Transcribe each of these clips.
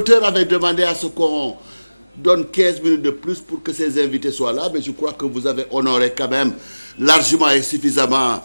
l'auteur avait demandé à ce qu'on donne 15 minutes de plus pour que ces invités soient là, mais je crois que vous avez honoré quand même largement et suffisamment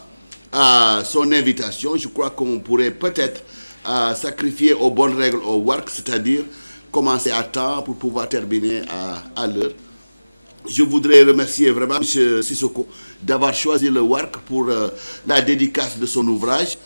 son invitation. Je crois qu'on pourrait peut-être sacrifier aux bonnes règles au WARC, c'est-à-dire commencer à temps pour pouvoir terminer à l'heure. Je voudrais remercier vraiment M. Sissoko d'avoir choisi le WARC pour la dédicace de son ouvrage,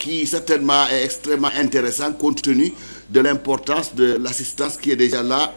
qui certainement est extrêmement intéressant compte tenu de l'importance de l'assistance qui est déjà là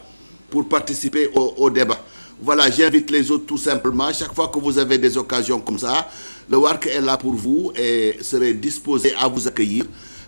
pour participer au débat. Voilà, j'invite les autres tout simplement. Chaque fois que vous avez des occasions comme ça, le WARC est là pour vous et serait disposé à vous accueillir.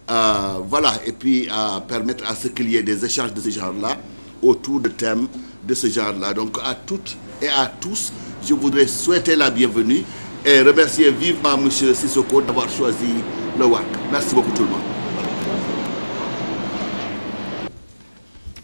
Voilà, et puis à permettre à ce qu'il y ait des échanges de ce genre-là autour de thèmes de ce genre-là. Donc à toutes et à tous, je voudrais souhaiter la bienvenue et remercier vivement M. Sissoko d'avoir choisi le WARC. Merci beaucoup tout le monde.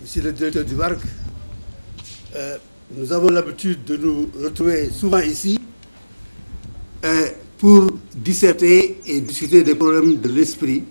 Monsieur le directeur du WARC, nous avons l'habitude de nous retrouver souvent ici pour disserter et discuter des problèmes de l'esprit,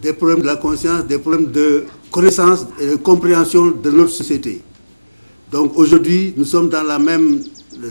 des problèmes de la conscience, des problèmes de connaissance et de compréhension de notre société. Donc aujourd'hui, nous sommes dans la même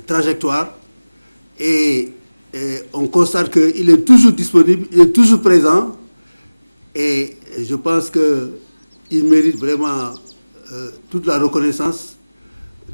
trajectoire et on constate qu'il est toujours disponible, il est toujours présent et je pense qu'il mérite vraiment toute la reconnaissance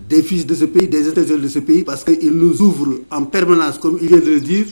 des fils de ce pays, des intellectuels de ce pays, parce qu'il nous ouvre en permanence, comme il vient de le dire,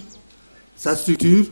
sa structure,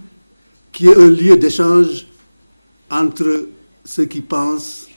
qui est un lieu d'échange entre ceux qui pensent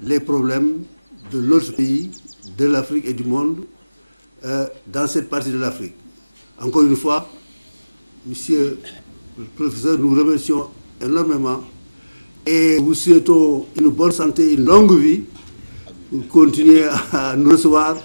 les problèmes de notre pays, de l'Afrique et du monde, dans cette partie de l'Afrique. Encore une fois, monsieur le professeur, nous remercions énormément et vous souhaitons une bonne santé, une longue vie, pour continuer à nous recevoir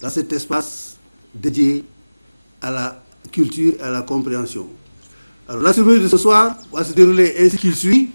dans cet espace dédié à la culture et à la compréhension. Alors la cérémonie de ce soir va se dérouler ainsi qu'il suit.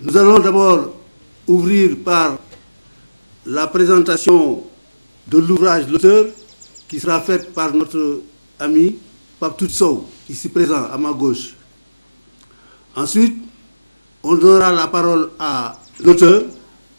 Nous allons d'abord ouvrir par la présentation de l'ouvrage de l'auteur qui sera faite par notre ami Pape Toutsou, ici présent à ma gauche. Ensuite, on donnera la parole à l'auteur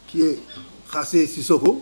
qui est Khassé Sissoko.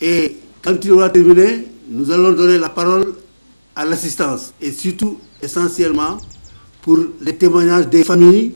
Et quand il aura terminé, nous allons donner la parole à l'assistance et surtout, essentiellement, pour les témoignages des familles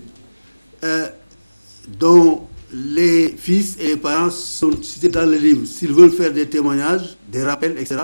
dont les fils et les parents sont cités dans le livre. S'ils veulent faire des témoignages, des rappels, etc.,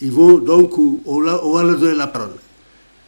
ils vont donc, on va leur donner la parole.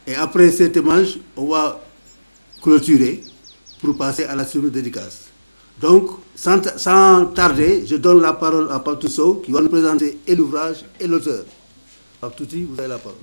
Et après ces témoignages, on va clôturer pour passer à la cérémonie de dédicace. Donc, sans tarder, je donne la parole à Pape Toutsou qui va nous présenter et l'ouvrage et l'auteur. Pape Touti, vous avez la parole.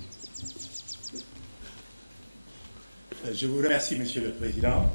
Je vous remercie, Monsieur le Président.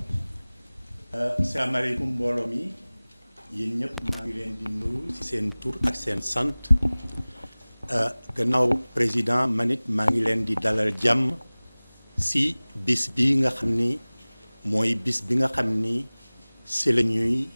Salam alaikum mbooloo mi yéen ñëpp maa ngi leen di nuyu ci seen tur ak seen sant gannaaw président manit maa ngi leen di dalal jàmm ci bis bi nga xam ni mooy bis bi nga xam ni c'est la ñuy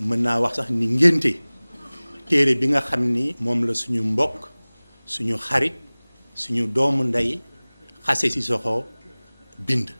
mën naa wax sax ni ngénte téere bi nga xam ni moom la suñu mbokk suñu xarit suñu doomu ndey Khassé Sissoko bind.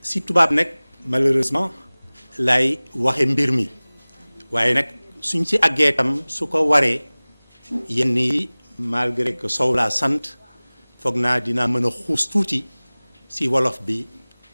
Si tubaab nag malheureusement lay waxe mbir mi waaye nag suñ ci àggee tam su ko waree yenn yi malgré que Sow laa sant foog naa dinaa mën a xuus tuuti si wolof bi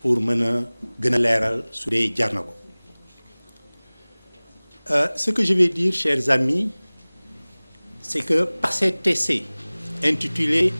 pour mën a gën a leeral su dee jar na ko. Ce que je vais dire, chers amis, c'est que par cet essai intitulé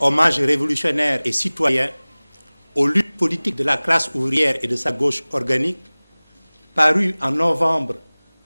Hommage révolutionnaire et citoyen aux luttes politiques de la classe ouvrière et de sa gauche organique, paru en novembre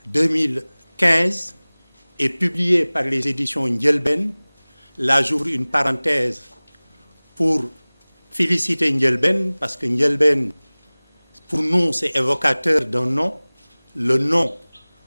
2015 et publié par les éditions Ndielben. Là, j'ouvre une parenthèse pour féliciter Ndielben, parce que Ndielben, pour nous, c'est évocateur d'un nom, le nom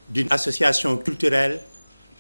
d'une association culturelle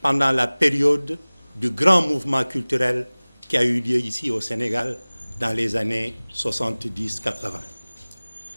pendant la période du grand mouvement culturel qui a eu lieu ici au Sénégal dans les années 70-80.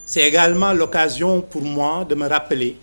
C'est également l'occasion pour moi de me rappeler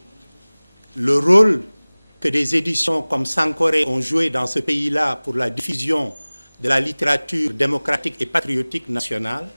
le rôle que des éditions comme Sankoré ont joué dans ce pays-là pour la diffusion de la littérature démocratique et patriotique nationale.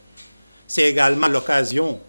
C'est également l'occasion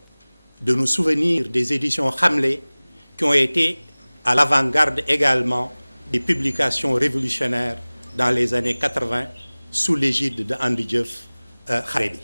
de nous souvenir des éditions Hamlet qui ont été à l'avant-garde également des publications révolutionnaires dans les années 80 sous l'égide de Andy Diouf Kharebi.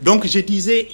Donc je disais,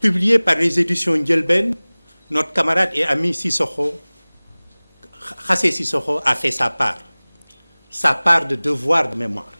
publié par les éditions Ndielben, notre camarade et ami Sissoko, Khassé Sissoko, a fait sa part de devoir de mémoire.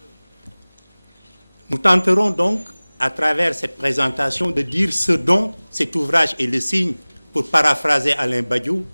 Nous tenterons donc, à travers cette présentation, de dire ce dont cet ouvrage est le signe, pour paraphraser Alain Badiou,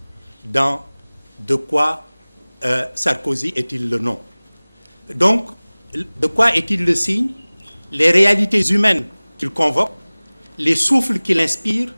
dans De quoi Sarkozy est-il le nom. Donc, de quoi est-il le signe? Les réalités humaines qu'il convoque, les souffles qu'il inspire.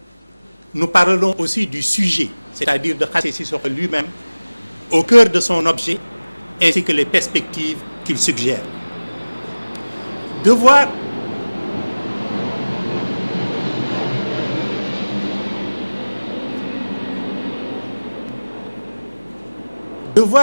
Nous parlerons aussi du sujet, c'est-à-dire de Khassé Sissoko lui-même, au cœur de son objet, ainsi que les perspectives qu'il suggère. Devoir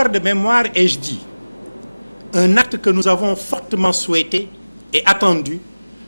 de mémoire, ai-je dit, un acte que nous avons fortement souhaité et attendu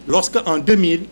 lorsque, en 2000,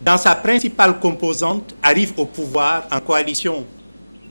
dans sa principale composante, arrive au pouvoir en coalition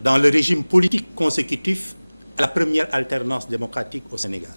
dans le régime politique consécutif à la première alternance démocratique au Sénégal.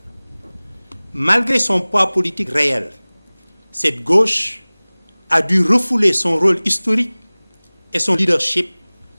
Malgré son poids politique réel, cette gauche a dû refouler son rôle historique et son leadership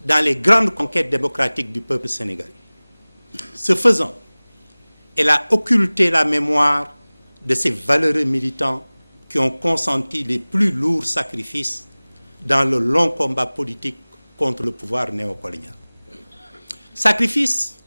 dans les grandes conquêtes démocratiques du peuple sénégalais. Ce faisant, elle a occulté la mémoire de ces valeureux militants qui ont consenti les plus lourds sacrifices dans le long combat politique contre le pouvoir néocolonial. Sacrifices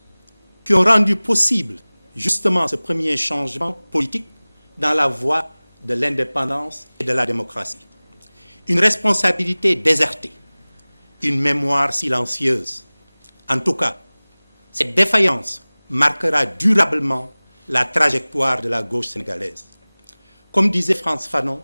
qui ont rendu possible justement ce premier changement politique dans la voie de l'indépendance et de la démocratie. Une responsabilité désertée, une mémoire silencieuse. En tout cas, cette défaillance marquera durablement la trajectoire de la gauche sénégalaise. Comme disait Frantz Fanon,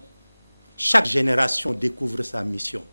chaque génération découvre sa mission.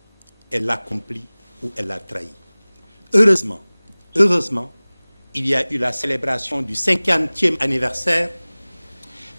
Elle l'accomplit ou elle la trahit. Heureusement, il y a eu la célébration du 50e anniversaire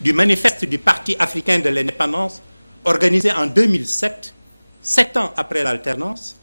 du manifeste du Parti africain de l'indépendance, organisé en 2007, 7 ans après l'alternance.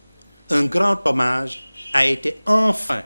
Un grand hommage a été enfin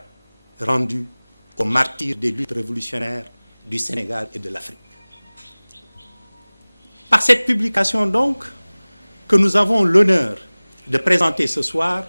rendu aux martyrs des luttes révolutionnaires du Sénégal et de l'Afrique. Par cette publication donc, que nous avons l'honneur de présenter ce soir,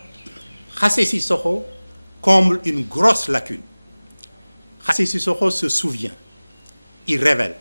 Khassé Sissoko comble une grosse lacune. Khassé Sissoko se souvient, il révèle,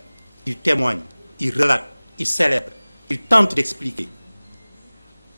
il témoigne, il relate, il célèbre, il tente d'expliquer.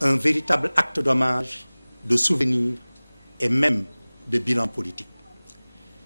Un véritable acte d'hommage, de souvenir et même de bilan politique.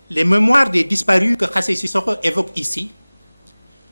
Les mémoires des disparus que Khassé Sissoko évoque ici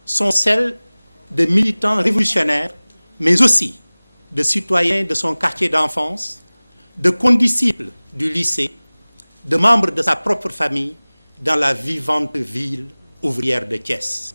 sont celles de militants révolutionnaires, mais aussi de citoyens de son quartier d'enfance, de condisciples du lycée, de membres de sa propre famille dans la vivante ville ouvrière de Thiès.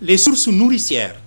Les sources nourricières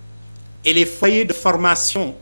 et les foyers de formation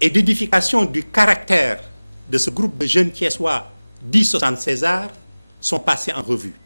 et d'édification du caractère de ce groupe de jeunes Thiessois dits 76 arts sont passés en revue.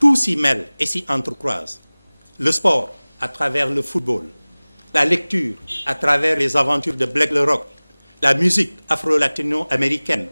Tout s'y mêle et s'y entrecroise. Le sport à travers le football, la lecture à travers les aventures de Black Leroc, la musique afro-latino-américaine.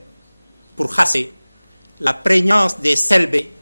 Pour Khassé, la prégnance des Selbé,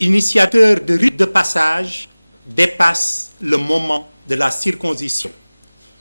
initiateurs de rites de passage, dépasse le moment de la circoncision.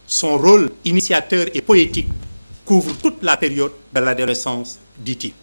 Son rôle initiateur et poétique couvre toute la période de l'adolescence, dit-il.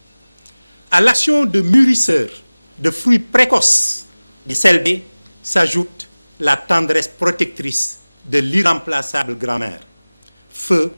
À l'action de mûrisseur de fruits précoces des Selbé s'ajoute la tendresse protectrice de l'irremplaçable grand-mère, Feu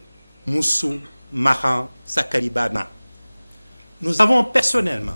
Moussou Mahan Sakaribana. Nous avons personnellement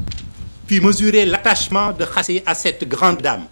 pu mesurer l'attachement de Khassé à cette grande dame.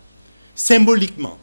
Symboliquement,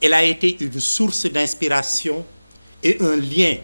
elle a été une source d'inspiration et un lien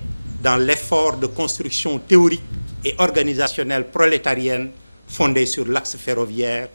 dans l'effort de construction théorique et organisationnelle prolétarienne fondée sur l'axe ferroviaire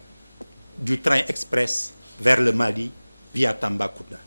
du train express vers le Mali via Tambacounda.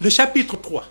Le chapitre 3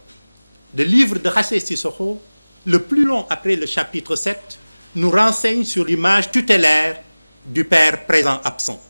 du livre de Khassé Sissoko, le plus long après le chapitre 7, nous renseigne sur l'image tutélaire du père présent absent.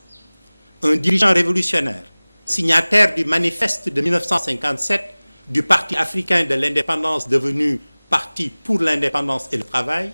Un dirigeant révolutionnaire, signataire du manifeste de 1957, du Parti africain de l'indépendance devenu Parti pour l'indépendance et le travail,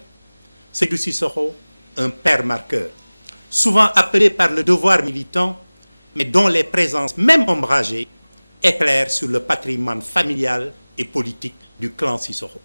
Sékou Cissokho, un père marqueur, souvent appelé par le devoir militant, mais dont les présences, même ombragées, éclairent sur le patrimoine familial et politique du clan Cissokho.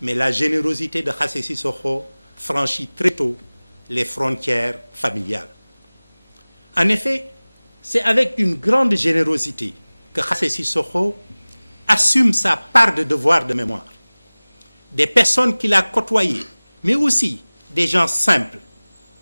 Mais la générosité de Khassé Cissokho franchit très tôt les frontières familiales. En effet, c'est avec une grande générosité que Khassé Cissokho assume sa part de devoir de mémoire. Des personnes qu'il a côtoyées, mais aussi des gens simples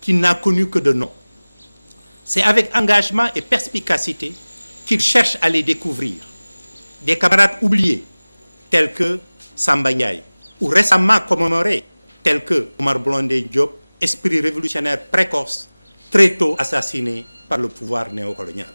qu'il n'a connus que de nom. C'est avec engagement et perspicacité qu'il cherche à les découvrir. Des camarades oubliés, tels que Samba Ndiaye, ou récemment commémorés, tels que Omar Blondin Diop, esprit révolutionnaire précoce, très tôt assassiné par le pouvoir néocolonial.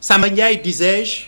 Samba Ndiaye, disais-je,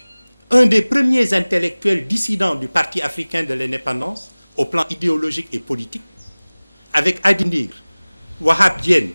un des premiers intellectuels dissidents du Parti africain de l'indépendance, au plan idéologique et politique, avec Adindir, Wahab Diène,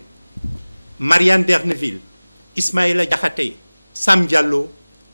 Marianne Derneville, Ismaïla Diakhaté, Sam Diallo,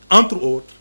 entre autres,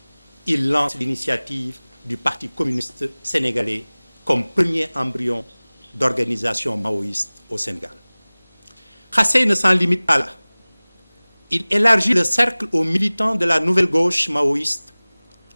il lance l'initiative du Parti communiste sénégalais comme premier embryon d'organisation maoïste au Sénégal. Khassé ne s'en limite pas là. Il élargit le cercle aux militants de la nouvelle gauche maoïste,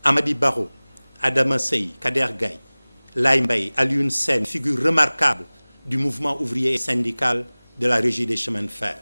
Amady Barro, Adama Sey, Kader Gaye, Laye Mbaye, Alioune Sène, figure remarquable du mouvement ouvrier et syndical de la Régie des chemins de fer,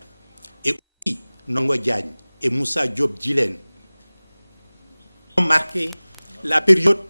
et aussi Nongo Diagne et Moussa Diop Djilen ont marqué la période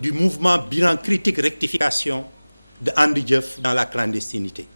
du mouvement bilan critique rectification de Andi Dieuf dans la clandestinité.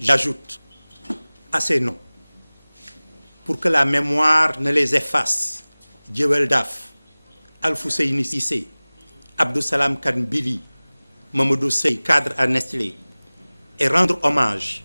J'ajoute à ces noms, pour que la mémoire ne les efface, Djewel Daf, Alfousseini Cissé, Abdou Salam Kanbili, Mamadou Sey, cadre à Nestlé, et rendre hommage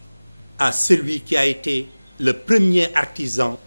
à celui qui a été le premier artisan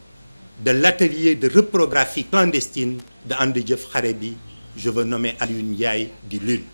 de l'atelier de reprographie clandestine de Andi Dieuf Kharebi, je veux nommer Alioune Ndiaye di Lune.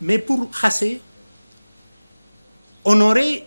Mais pour Khassé, honorer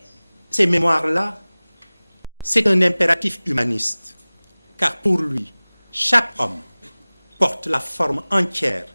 ces mémoires-là, c'est un impératif humaniste, car pour lui, chaque homme porte la forme entière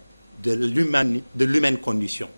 de l'humaine condition.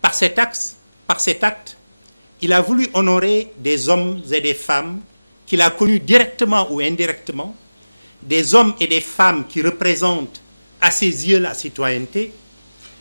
Par cet acte, il a voulu honorer des hommes et des femmes qu'il a connus directement ou indirectement, des hommes et des femmes qui représentent à ses yeux la citoyenneté,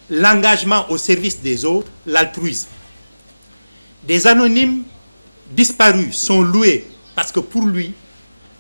l'engagement au service des autres, l'altruisme. Des anonymes disparus sont loués parce que pour lui,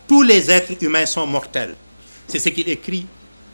tous les êtres humains sont mortels. C'est ce qu'il écrit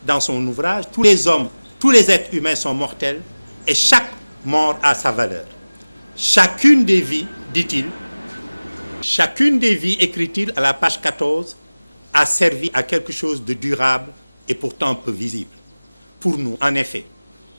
dans son ouvrage. Tous les hommes, tous les êtres humains sont mortels et chaque mort a sa valeur. Chacune des vies, dit-il, chacune des vies, écrit-il à la page 14, a servi à quelque chose de durable et pourtant peu visible. Pour nous, en effet,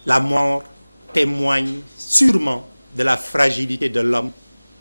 la mort témoigne sûrement de la fragilité de l'homme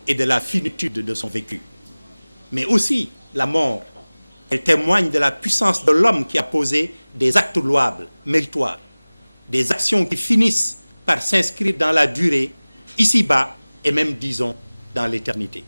et de la finitude de son vécu. Mais aussi, la mort, elle témoigne de la puissance de l'homme qui a posé des actes louables, méritoires, des actions qui finissent par s'inscrire dans la durée, ici-bas, et même, disons, dans l'éternité.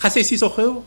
Khassé Cissokho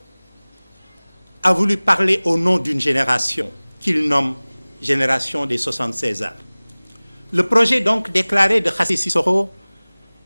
a voulu parler au nom d'une génération qu'il nomme génération des 60 Césars. Le projet donc déclaré de Khassé Cissokho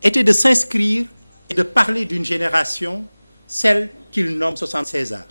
était de s'inscrire et de parler d'une génération, celle qu'il nomme 60 Césars.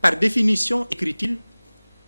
Par définition, écrit-il,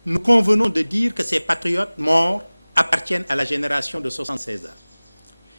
nous convenons de dire que ces patriotes morts appartiennent à la génération de 60 Césars.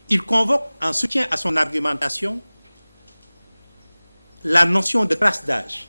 Il convoque en soutien à son argumentation la notion de classe d'âge,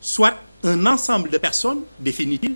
soit un ensemble de personnes, définit-il,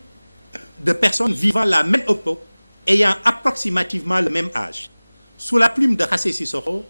de personnes vivant la même époque, ayant approximativement le même âge. Sous la plume de Khassé Cissokho,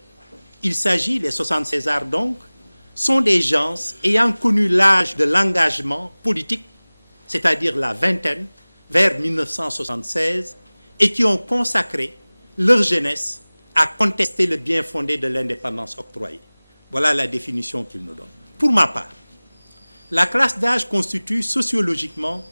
il s'agit, les 60 Césars donc, sont des gens ayant connu l'âge de l'engagement politique, c'est-à-dire la vingtaine, vers 1976, et qui ont consacré leur jeunesse à contester le bien fondé de l'indépendance octroyée. Voilà la définition qu'il nous donne. Pour ma part, la classe d'âge constitue sociologiquement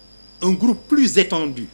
un groupe plus étendu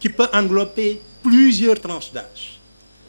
qui peut englober plusieurs tranches d'âge.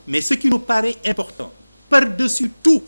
Mais ce qui nous paraît important, par-dessus tout,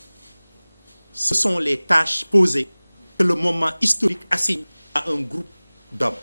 ce sont les tâches posées que le moment historique assigne à un groupe d'hommes.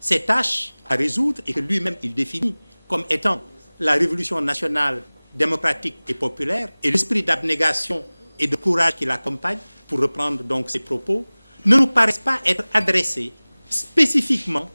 Ces tâches à résoudre et que lui-même il définit comme étant la révolution nationale, démocratique et populaire, et l'esprit d'abnégation et de courage qui l'accompagne, pour reprendre donc ses propos, ne nous paraissent pas être adressés spécifiquement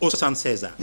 aux 76 arts.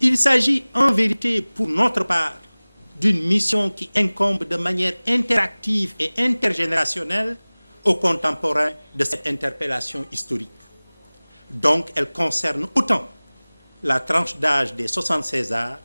Il s'agit en vérité, pour notre part, d'une mission qui incombe de manière interactive et intergénérationnelle aux contemporains de cette interpellation historique. Donc, elle concerne autant la tranche d'âge des 76 arts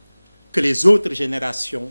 que les autres générations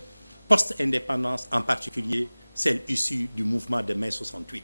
post-indépendance, en particulier celles issues du mouvement de mai 68.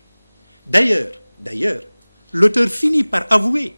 D'ailleurs, l'auteur finit par avouer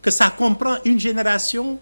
que ça comprend une génération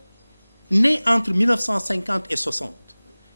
née entre 1950 et 60.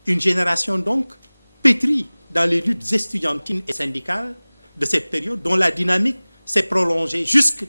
Une génération donc pétrie dans les luttes estudiantines et syndicales de cette période, dont la dynamique s'est prolongée jusque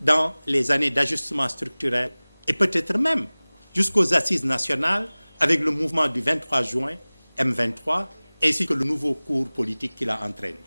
dans les années d'ajustement structurel et peut-être même jusqu'aux assises nationales avec le mouvement du 23 juin, M23, ainsi que le nouveau cours politique qu'il a entraîné.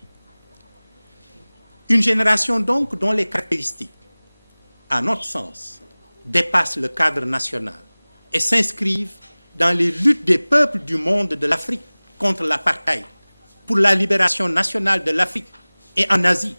Une génération donc dont les caractéristiques, à notre sens, dépassent le cadre national et s'inscrivent dans les luttes des peuples du monde de l'Afrique contre l'apartheid, pour la libération nationale de l'Afrique et en Asie,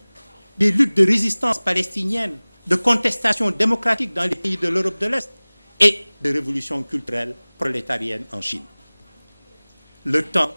des luttes de résistance palestinienne, de contestation démocratique dans les pays de l'Europe de l'Est et de révolution culturelle prolétarienne en Chine. Le temps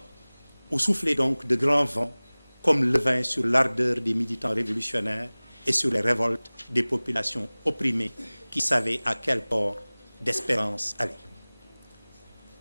où soufflaient donc de grands vents comme le vin sur l'ardeur des militants révolutionnaires et sur les révoltes des populations opprimées qui savaient à quel port d'espérance aller.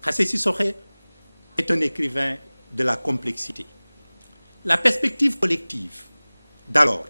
Hassé Sissoko est un écrivain de la complexité. La perspective collective d'alors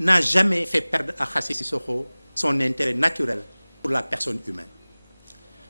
n'a jamais fait perdre à Hassé Sissoko son intérêt naturel pour la personne humaine.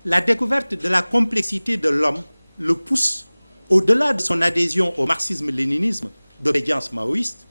La découverte de la complexité de l'homme le pousse, au-delà de son adhésion au marxisme-léninisme d'obédience maoïste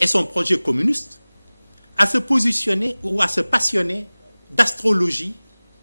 et son projet communiste, à se positionner ou à se passionner d'astrologie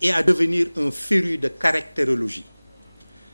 et à devenir un féru de caractérologie.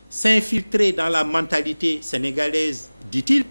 S'infiltrer dans la mentalité sénégalaise, dit-il,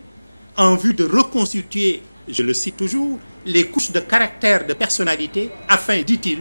en vue de reconstituer, je le cite toujours, les couches de caractère de personnalité afin, dit-il,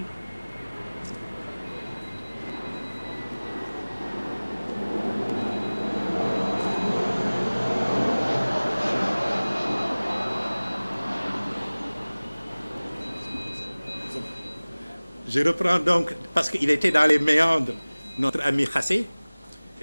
je reprends donc, parce qu'il était dans les méandres, notre ami Hassé,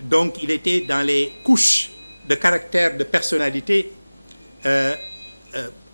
donc il était dans les couches de caractère, de personnalité,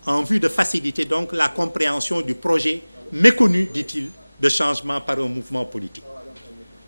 en vue de faciliter donc la compréhension du projet méconnu, dit-il, de changement par un mouvement politique.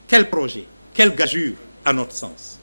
Quel projet, quelle gageure à notre sens.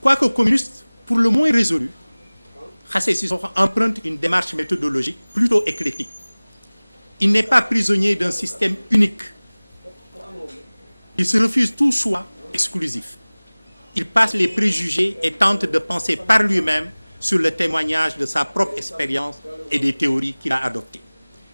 Quoique communiste, pour le moins résolu, Hassé Sissoko emprunte une démarche méthodologique plutôt éclectique. Il n'est pas prisonnier d'un système unique. Il se refuse tout choix exclusif. Il passe les préjugés et tente de penser par lui-même sur le témoignage de sa propre expérience et des théories qu'il a adoptées.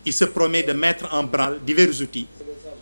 Il se promet de mettre en branle divers outils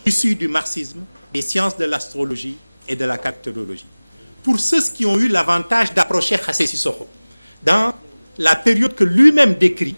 issus du marxisme, des sciences de l'astrologie et de la caractérologie. Pour ceux qui ont eu l'avantage d'approcher Hassé Sissoko dans la période que lui-même décrit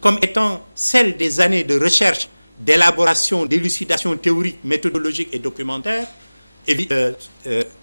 comme étant celle des années de recherche, d'élaboration, d'élucidation théorique, méthodologique et documentaire,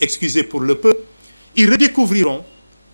excusez pour le peu, ils redécouvriront,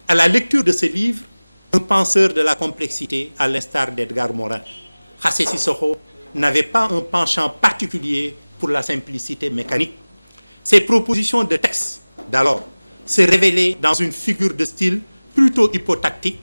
à la lecture de ce livre, un penseur de la complexité à l'instar d'Edgar Morin. Hassé Sissoko n'avait pas un penchant particulier pour la simplicité mécanique. Ses propositions de texte d'alors se révélaient dans une figure de style plutôt hypotactique,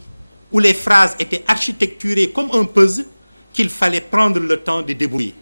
où les phrases étaient architecturées comme un puzzle qu'il fallait prendre le temps de débrouiller.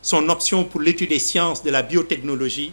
Son option pour l'étude des sciences de la biotechnologie,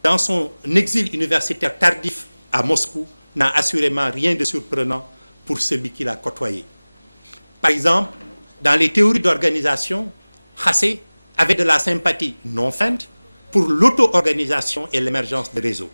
dans son exil universitaire tardif à Moscou, n'a assurément rien de surprenant pour celui qui l'a côtoyé. Par exemple, dans les théories d'organisation, Hassé avait de la sympathie non feinte pour l'auto-organisation et l'émergence de réseaux.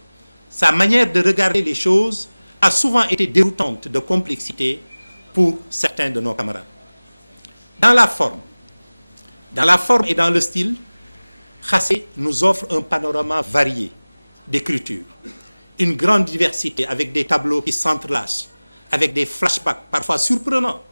Sa manière de regarder les choses a souvent été déroutante de complexité pour certains de nos camarades. Dans la forme et dans le style, Hassé nous offre un panorama varié d'écriture, une grande diversité avec des tableaux qui s'entrelacent, avec des flashbacks parfois surprenants.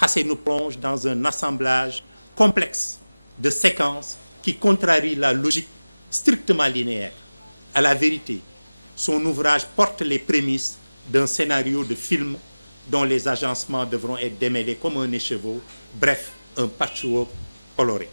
Hassé nous plonge dans un assemblage complexe de séquences qui contrarie la logique strictement linéaire. À la vérité, son ouvrage porte les prémices d'un scénario de film dont les agencements devront être démêlés comme un écheveau, bref, un patchwork coloré.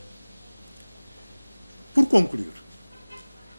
Pour conclure,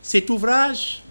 cet ouvrage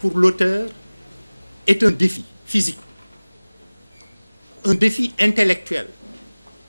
pour l'auteur est un défi physique, un défi intellectuel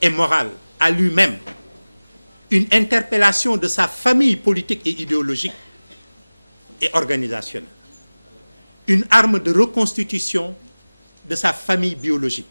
et moral à lui-même, une interpellation de sa famille politique et idéologique et organisationnelle, une arme de reconstitution de sa famille biologique,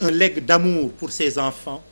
un legs d'amour pour ses enfants,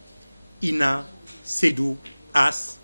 Ina, Sédou, As,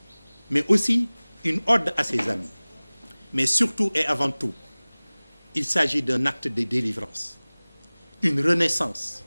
mais aussi une ode à ses amis. Mais surtout et avant tout, il s'agit d'un acte de délivrance, une renaissance,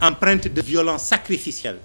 empreinte de violence sacrificielle.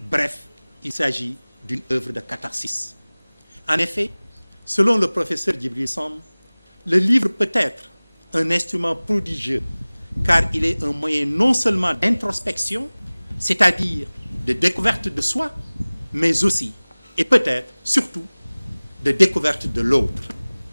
Bref, il s'agit d'une œuvre de catharsis. En effet, selon le professeur Djibril Samb, le livre peut être un instrument prodigieux, car il est un moyen non seulement d'introspection, c'est-à-dire de découverte de soi, mais aussi, et peut-être surtout, de découverte de l'autre,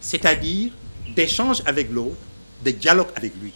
c'est-à-dire d'échange avec l'autre, de dialogue avec lui.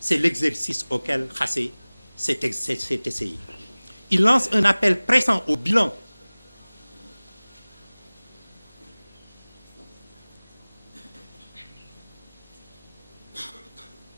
C'est l'exercice auquel Khassé s'est essayé. Il lance un appel pressant au bilan.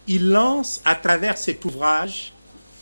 Il lance à travers cet ouvrage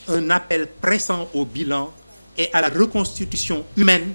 un appel pressant au bilan et à la reconstitution humaine,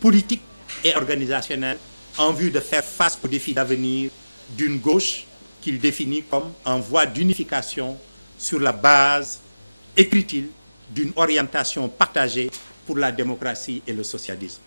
politique et organisationnelle en vue de faire face aux défis d'avenir d'une gauche qu'il définit comme en voie d'unification sur la base, écrit-il, d'une orientation partagée pour la démocratie et le socialisme.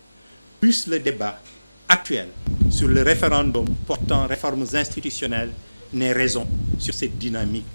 Plus le débat actuel sur le référendum portant réformes institutionnelles n'est raison sur cette dynamique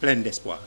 pleine d'espoir.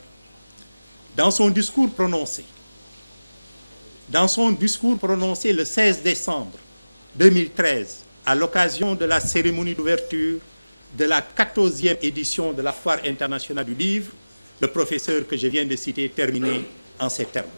Dans son discours prononcé le 16 décembre 2013, à l'occasion de la cérémonie d'ouverture de la 14e édition de la Foire internationale du livre, le professeur que je viens de citer terminait en ces termes.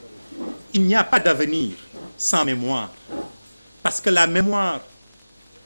Il n'y a pas d'avenir sans mémoire, parce que la mémoire,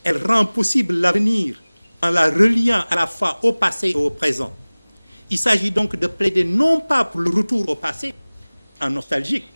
elle rend possible l'avenir en la reliant à la fois au passé et au présent. Il s'agit donc de plaider non pas pour le retour au passé, en nostalgique,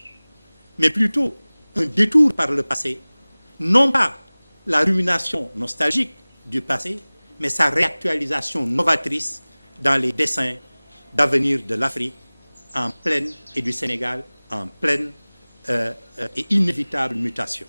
mais plutôt un détour par le passé, non pas la rumination nostalgique du passé, mais sa réactualisation novatrice dans les dessins d'avenir de l'Afrique en pleine et du Sénégal en pleine et inévitable mutation.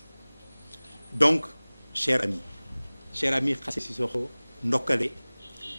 Donc, cher ami Khassé Sissoko, Ndokale,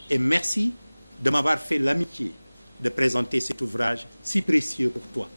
et merci de m'avoir fait l'amitié de présenter cet ouvrage si précieux pour toi.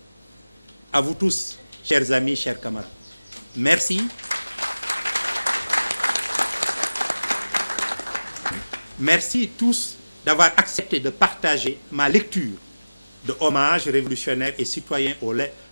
À vous tous, chers amis, chers camarades. Merci. Merci tous d'avoir accepté de partager ma lecture de hommage révolutionnaire et citoyen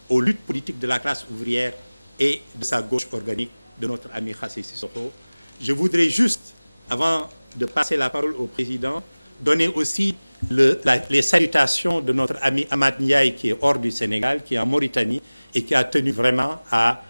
aux luttes politiques de la classe ouvrière et de sa gauche organique de notre ami Khassé Sissoko. Je voudrais juste, avant de passer la parole au président, donner aussi les salutations de notre ami Ahmad Ndiaye qui est hors du Sénégal, qui est en Mauritanie et qui a tenu vraiment à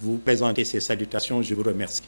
vous présenter ces salutations. Je vous remercie.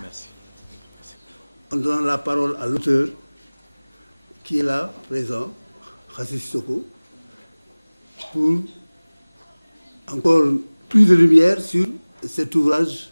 Merci. On donne la parole à l'auteur qui est là, présent, Khassé Sissoko, pour encore plus de lumière sur cet ouvrage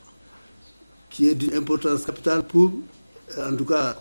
qui est d'une importance capitale pour, en tout cas,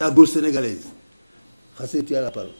la gauche sénégalaise. Khassé, tu as la parole.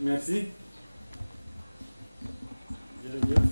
Merci. jërëjëf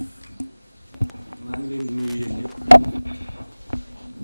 maa ngi leen di nuyu yéen ñëpp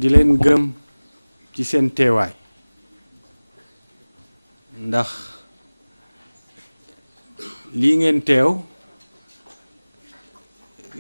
di leen gërëm ci seen teewaay ndax lii ngeen teew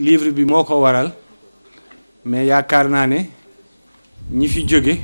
livre bi moo ko waral mais yaakaar naa ne ñi fi jóge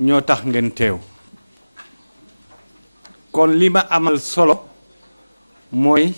ñoo tax ngeen teew kon li ma amal solo mooy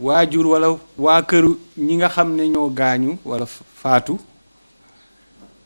waajur wala waa këru ñi nga xam ne ñoo gaañu wala faatu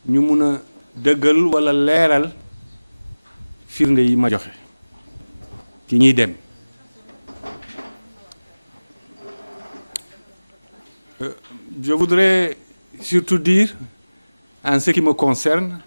ñu mun a dëggal wala leeral firnde yi ma joxe ci ñiy dem. Je voudrais surtout dire, en ce qui me concerne,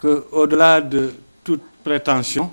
qu'au-delà de toute prétention,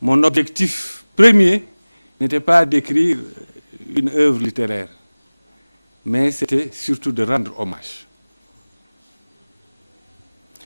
mon objectif premier n'était pas d'écrire une œuvre littéraire, mais c'était surtout de rendre hommage.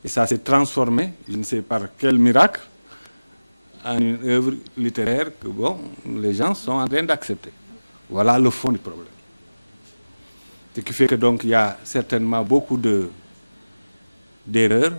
Et ça s'est transformé, je ne sais par quel miracle, en une œuvre littéraire que les gens sont en train d'accepter. Voilà le fond du problème. Ce qui fait que donc il y a certainement beaucoup d'erreurs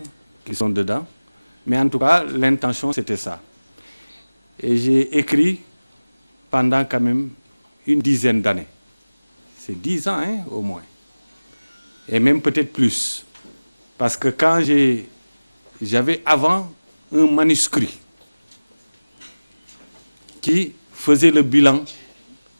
qui sont dedans, mais en tout cas l'intention c'était ça. Et j'ai écrit pendant quand même une dizaine d'années. C'est 10 ans hein, au moins, et même peut-être plus, parce que quand j'avais avant un manuscrit qui faisait le bilan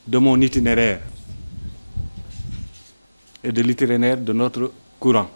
de mon itinéraire et de l'itinéraire de notre courant.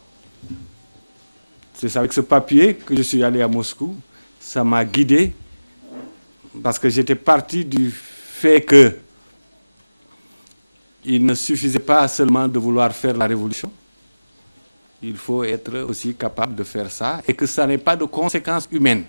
C'est avec ce papier que je suis allé à Moscou. Ça m'a guidé parce que j'étais parti du fait que il ne suffisait pas seulement de vouloir faire la révolution. Il faut être aussi capable de faire ça et que ça n'ait pas de conséquences humaines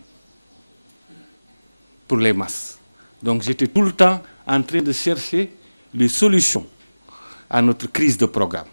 pour les masses. Donc j'étais tout le temps en train de chercher les solutions à notre crise de programme.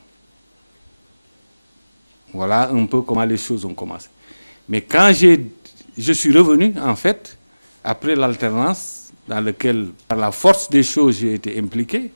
Voilà un peu comment les choses ont commencé. Mais quand je suis revenu, en fait, après l'alternance, dans laquelle, par la force des choses, j'ai été impliqué,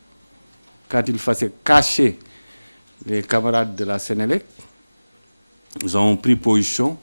quand il fallait cacher les camarades de la Sénélec, nous avons pris position.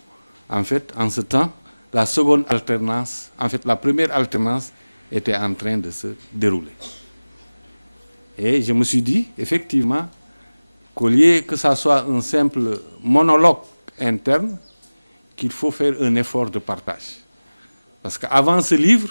En fait, en ce temps, la seconde alternance, en fait, la première alternance était en train de se dérouler. Et je me suis dit, effectivement, qu'au lieu que ça soit un simple monologue interne, qu'il faut faire un effort de partage. Parce qu'avant ce livre,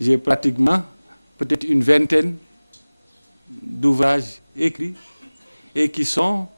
j'ai pratiquement peut-être une vingtaine d'ouvrages écrits et qui sont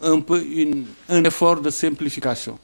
un peu un effort de simplification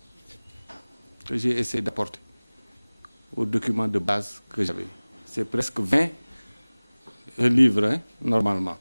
que j'ai essayé d'apporter aux documents de base que j'avais. C'est presque 20 livres, hein, normalement.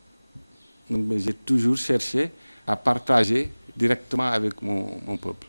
Mais j'ai toujours cherché à partager directement avec mon peuple.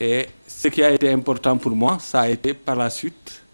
Et ce qui a été important pour moi, ça a été par la suite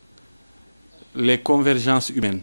les convergences humaines,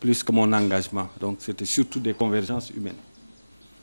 plus que mon engagement. Donc c'était surtout des convergences humaines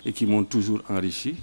et qui m'ont toujours enrichi.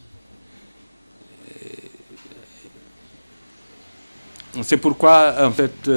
C'est pourquoi, en fait,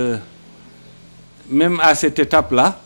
même à cette étape-là,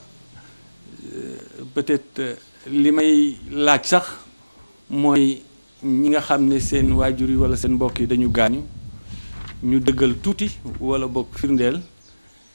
peut-être li may laaj sax mooy ñi nga xam ne seen waajur yi wala seen mbokk yi dañu gaañu ñu dëggal tuuti wala bokk firndeel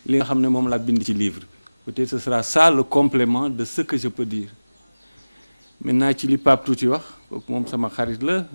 li nga xam ne moom laa bind ci livre. Peut-être ce sera ça le complément de ce que je peux dire. Maintenant ci li Pape tuuti wax kooku moom sama xarit la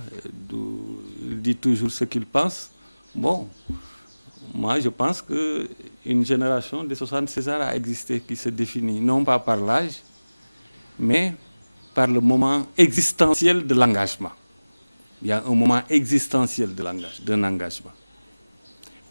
il dit toujours ce qu'il pense. Bon, moi je pense que une génération de 76 ans a existé qui se définit non pas par l'âge, mais par le moment existentiel de l'engagement. Il y a un moment existentiel d'un engagement.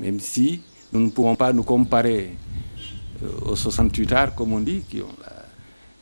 Même si nous ne pouvons pas nous comparer aux 68 arts, comme on dit,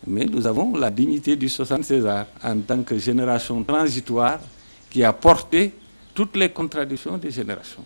mais nous avons la dignité du 76 arts en tant que génération transitoire qui a porté toutes les contradictions des générations.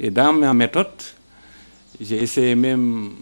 Et dans ma méthode, j'ai essayé même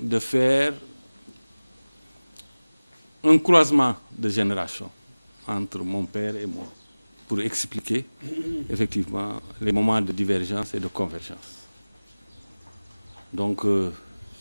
de faire un croisement de générations entre mon père et moi pour expliquer effectivement les moments de divergence et de convergence. Donc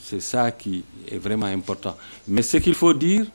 c'est ça qui est vraiment important. Mais ce qu'il faut dire,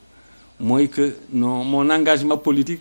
moi, que mon engagement politique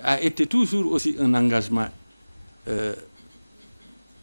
a été toujours aussi un engagement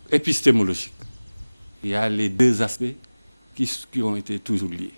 épistémologique. Il y a les deux aspects qui ont été toujours liés.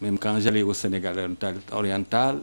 Même quand j'allais au Sénégal oriental,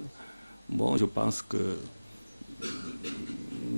bon, je pense que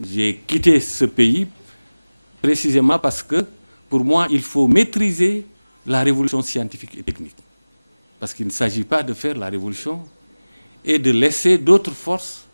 j'ai quitté ce pays précisément parce que, pour moi, il faut maîtriser la révolution scientifique et technique. Parce qu'il ne s'agit pas de faire la révolution et de laisser d'autres forces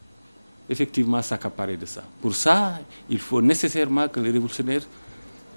effectivement s'accaparer de ça. Pour ça, il faut nécessairement que les révolutionnaires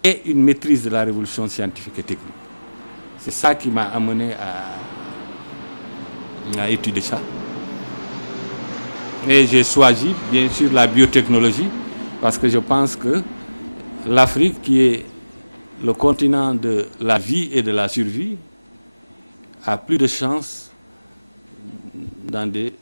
aient une maîtrise de la révolution scientifique et technique. C'est ça qui m'a amené à étudier ça. Et j'ai choisi, bien sûr, la biotechnologie, parce que je pense que l'Afrique, qui est le continent de la vie et de la survie, a plus de chance dans des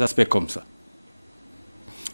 aspects comme ça.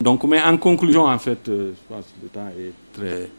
Donc, mais en conclusion, en fait, je pense que le temps est très,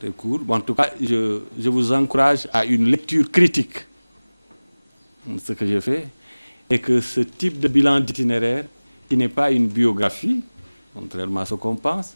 très court. Bon, en tout cas, je vous encourage à une lecture critique de ce que j'ai fait, et que ce type de bilan d'itinéraire, qui n'est pas une biographie, contrairement à ce qu'on pense,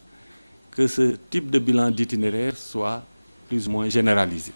que ce type de bilan d'itinéraire soit plus ou moins généralisé.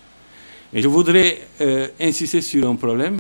Et je voudrais insister sur un problème.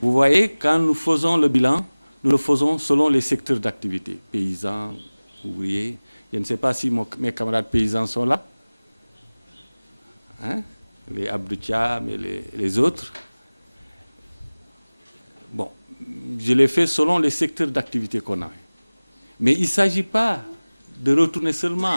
Vous voyez, quand nous faisons le bilan, nous le faisons selon les secteurs d'activité, paysans, ouvriers. Je ne sais pas si mes camarades paysans sont là, hein? Les Abdou-Thiam et les autres. Bon, je l'ai fait selon les secteurs d'activité qu'on a. Mais il ne s'agit pas de retourner seulement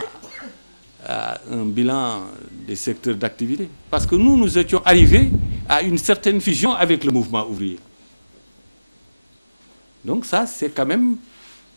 à un bilan des secteurs d'activité, parce que nous étions arrivés à une certaine fusion avec le mouvement ouvrier. Donc ça, c'est quand même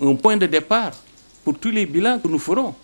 un point de départ pour tous les bilans que nous ferons.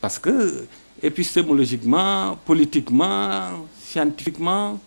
Parce que, épistémologiquement, politiquement, scientifiquement,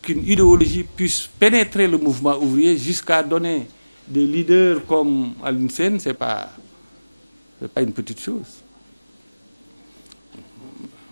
qu'une idéologie puisse pénétrer le mouvement ouvrier jusqu'à donner des leaders comme Alioune Sène, ce n'est pas une petite chose.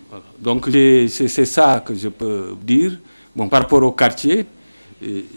Voilà. Donc c'est ça que je peux dire. Bon, par rapport au quartier,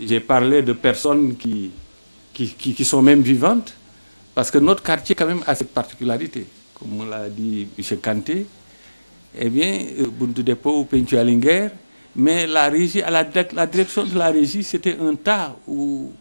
j'ai parlé de personnes qui sont même vivantes, parce que notre quartier quand même a cette particularité. Comme l'a dit M. Kanté, eh bien, Buntu Dépôt ou Penchu Alinguer, mais la régie, la direction de la régie, c'était un tas où,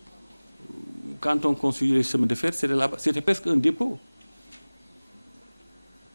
quand on construisait les chemins de fer, c'était presque un dépôt.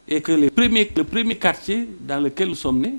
Et que le premier quartier dans lequel nous sommes nés,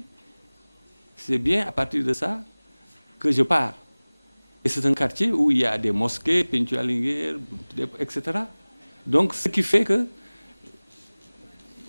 c'est bien à partir de ça que je pars. Et c'est un quartier où il y a des mosquées, Penchu Alinguer, etc. Donc, ce qui fait que,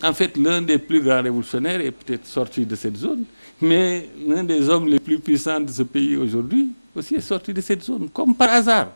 en fait, l'un des plus grands révolutionnaires est peut-être sorti de cette zone, mais l'un des hommes les plus puissants de ce pays aujourd'hui aussi est sorti de cette zone, comme par hasard.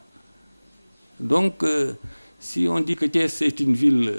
Donc, si on dit que Thiès est une ville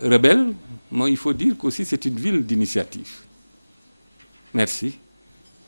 rebelle, moi, il faut dire qu'aussi c'est une ville d'initiative. Merci.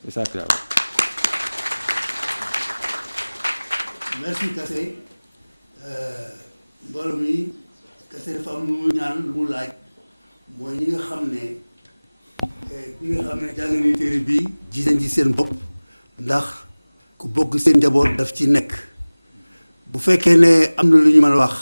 C'est ça que merci Kassé. mbooloo mi Kassé dafa am lu mu ñaan lu mu laaj mooy ñi nga xam ne bi nga xam ne jàng nañu téere bii gis nañ ci seen bopp ndax ku bokk seen njaboot daf ci nekk bu fekkee ne am na lu ñu mën a wax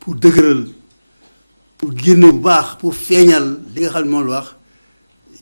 pour dëgëral pour génne bu baax pour feeñal li nga xam ne moom la wax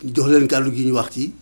ñu jox leen kàddu gi ñu wax ci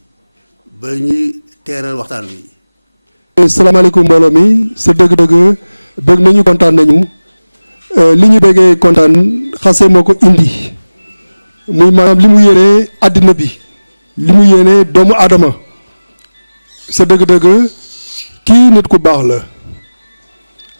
ba ñuy teeral waxtaan wi. salaamaaleykum mbooloo mi sa dëgg-dëgg bëgg nañu kontaan nañu li ñu bëggee kontaan Kassé moo ko indi muy maanaam li mu yéene àddina bi li mu yéene doomu aadama sa dëgg-dëgg kii nit ku baax la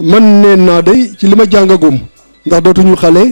man neen naa de ci li ma jàngagum ndax dootuñu xale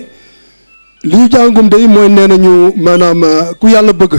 li ñu jàngagum de mooy nee nañu maanaam ku yàlla bëgg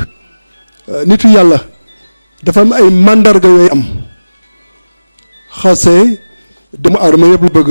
nitu yàlla dafa am ay mandarga yooyu am Kassé doomu aadama yëpp lu bëgg.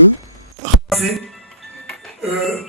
Kassé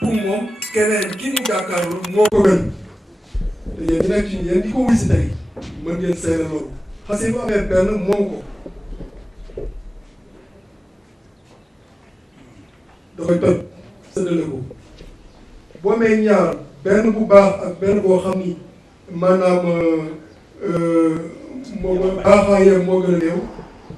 pour moom keneen ki mu jàkkaarloo moo ko gën te yéen ñi nekk ci yéen di ko wisi tey mën ngeen seere loolu Kassé bu amee benn moomu ko dafay toj séddale ko boo amee ñaar benn bu baax ak benn boo xam ni maanaam moo baaxaayam moo gën a néew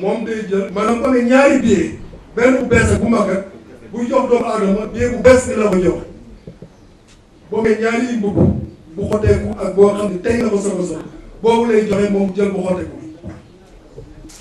moom day jël maanaam amee ñaari billet benn bu bees ak bu màggat bu jox doomu aadama billet bu bees ni la ko jox boo amee ñaari mbubb bu xoteeku ak boo xam ne tey la ko soog a soog boobu lay joxe moom jël bu xoteeku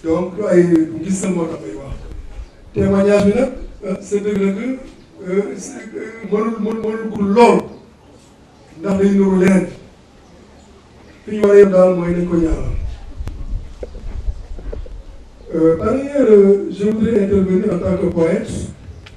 donc ay gis na moo tax may wax témoignage bi nag c'est dëgg-dëgg mënul gudd lool ndax day nuru leneen fi ñu war a yem daal mooy nañ ko ñaanal Par ailleurs, je voudrais intervenir en tant que poète,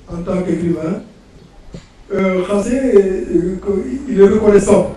en tant qu'écrivain. Khassé, il est reconnaissant.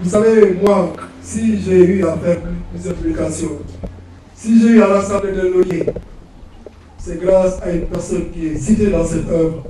Vous savez, moi, si j'ai eu à faire plusieurs publications, si j'ai eu à l'Assemblée de Laurier, c'est grâce à une personne qui est citée dans cette œuvre,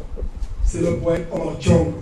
c'est le poète Omar Diong.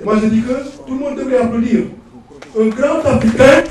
Et moi je dis que tout le monde devrait applaudir. Un grand Africain,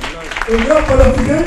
un grand panafricain,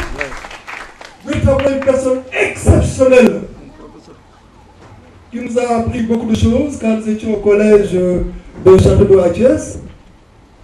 véritablement une personne exceptionnelle, qui nous a appris beaucoup de choses quand nous étions au collège de Château à Thiès,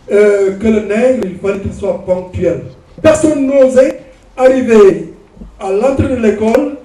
que le nègre, il fallait qu'il soit ponctuel. Personne n'osait arriver à l'entrée de l'école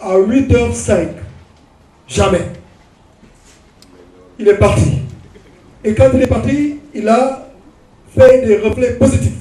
à 8h05. Jamais. Il est parti. Et quand il est parti, il a fait des reflets positifs.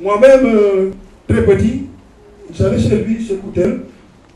Moi-même, très petit, j'allais chez lui, chez Koutel,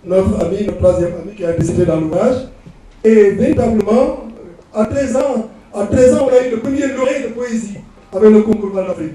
notre ami, notre troisième ami qui a décédé dans l'ouvrage. Et véritablement, à 13 ans, on a eu le premier lauréat de poésie avec le concours de l'Afrique.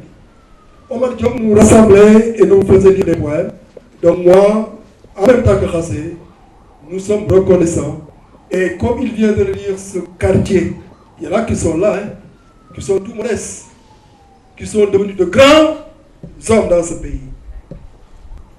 Omar Diong nous rassemblait et nous faisait lire des poèmes. Donc moi, en même temps que Khassé, nous sommes reconnaissants. Et comme il vient de lire ce quartier, il y en a qui sont là, qui sont tout modestes, qui sont devenus de grands hommes dans ce pays.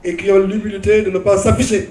Et qui ont l'humilité de ne pas s'afficher.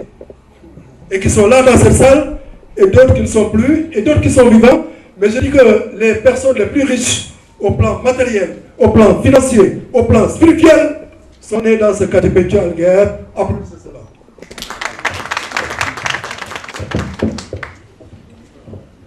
Et qui sont là dans cette salle, et d'autres qui ne sont plus, et d'autres qui sont vivants. Mais je dis que les personnes les plus riches, au plan matériel, au plan financier, au plan spirituel, sont nées dans ce quartier pétual guerre. Applaudissez cela.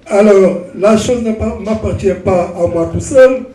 Alors, la chose ne m'appartient pas à moi tout seul,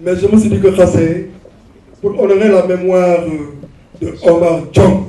mais je me suis dit que Khassé, pour honorer la mémoire de Omar Diong,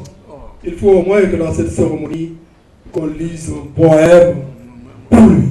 il faut au moins que dans cette cérémonie, qu'on lise un poème pour lui.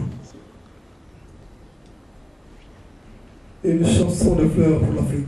Une chanson de fleurs pour l'Afrique.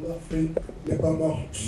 L'Afrique n'est pas morte.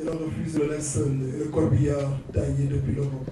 Elle refuse le linceul et le corbillard taillé depuis l'Europe.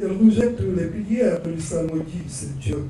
Elle rejette les prières du salmodie, c'est Dieu.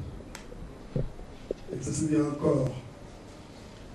Elle se souvient encore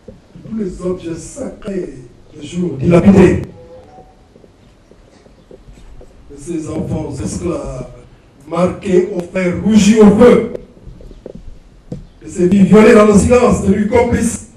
de tous les objets sacrés de jour dilapidés, de ces enfants esclaves marqués au fer rougi au feu, de ces vies violées dans le silence, de lui complices,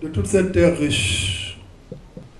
de toute cette terre riche,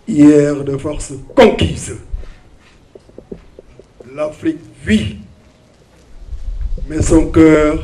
hier de force conquise. L'Afrique vit, mais son cœur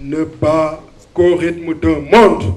ne bat qu'au rythme d'un monde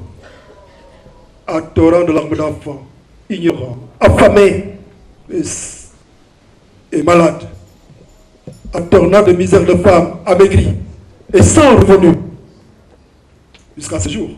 à torrent de larmes d'enfants, ignorants, affamés et malades, à torrent de misère de femmes amaigries et sans revenus, jusqu'à ce jour,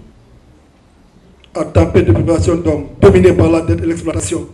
à tempête de privation d'hommes, dominés par la dette et l'exploitation.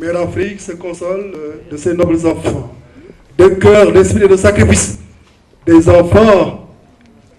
Mais l'Afrique se console de ces nobles enfants, de cœur, d'esprit et de sacrifice, des enfants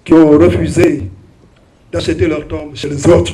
qui ont refusé d'acheter leur tombe chez les autres.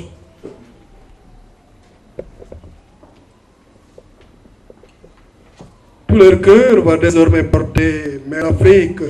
Tout leur cœur va désormais porter Mère Afrique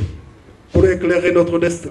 pour éclairer notre destin.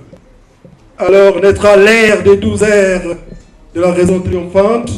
Alors naîtra l'ère des 12 ères de la raison triomphante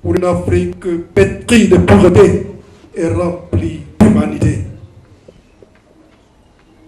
pour une Afrique pétrie de pureté et remplie d'humanité.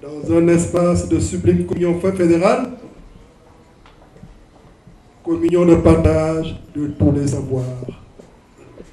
Dans un espace de sublime communion fédérale, communion de partage de tous les savoirs,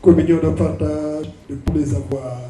communion de partage de tous les avoirs.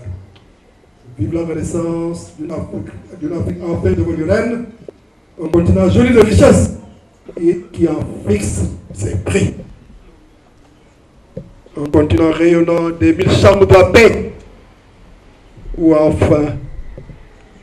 Vive la renaissance d'une Afrique enfin devenue reine, un continent joli de richesse et qui en fixe ses prix. Un continent rayonnant des 1000 charmes de la paix, où enfin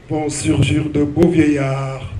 vont surgir de beaux vieillards,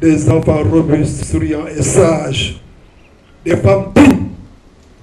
des enfants robustes, souriants et sages, des femmes dignes,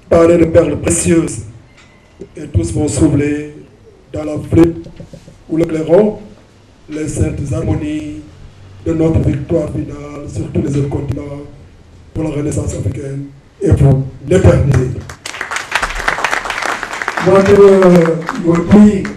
parées de perles précieuses, et tous vont s'ouvrir dans la flûte ou le clairon, les saintes harmonies de notre victoire finale sur tous les autres continents pour la renaissance africaine et pour l'éternité. Whatever your being,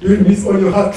do it with all your heart,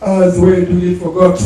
as when you it forgot,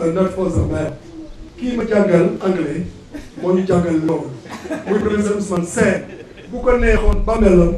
un alphonse maire kii ma jàngal anglais moo ñu jàngal loolu muy professeur Ousmane Sène bu ko neexoon bàmmeelam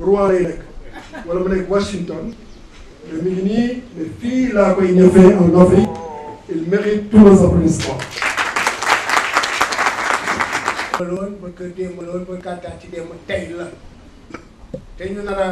Rouen lay nekk wala mu nekk Washington mais mi ngi nii mais fii laa koy ñëfee en Afrique il mérite tous les applaudissements. loolu ba kër démb loolu ba kàttan ci démb tey la te ñu nar a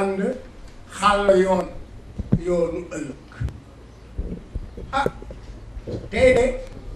ànd xàll yoonu ëllëg ah tey de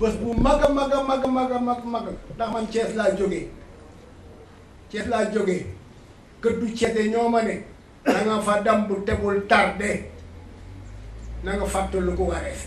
bés bu mag a mag ndax man Thiès laa jógee kër du Thiès de ñoo ma ne na nga fa dam bu tegul tardé na nga fàttali ko wareef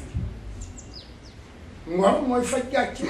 ngor mooy faj gàcce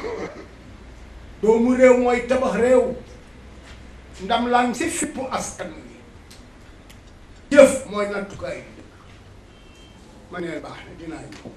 doomu réew mooy tabax réew ndam laan si fippu askan wi jëf mooy nattukaay bi ma ne baax na dinaa ñëw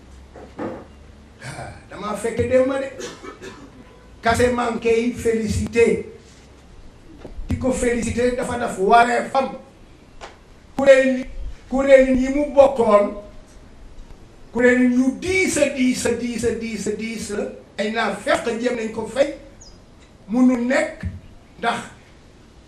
damaa fekke dem ma de kase manqué yi félicité di ko félicité dafa def waree fam kuréel yi mu bokkoon kuréel yu diis ay naa fekk jéem nañ ko fay munu nekk ndax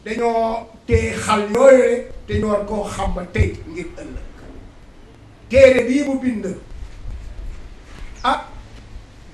dañoo tee xal yooyu rek te ñu war koo xam ba tey ngir ëllëg téere bii mu bind ah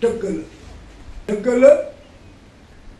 dëgg la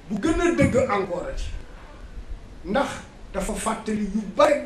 bu gën a dëgg encore ci ndax dafa fàttali yu bare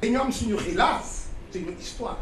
dañu am suñu xilaas suñu histoire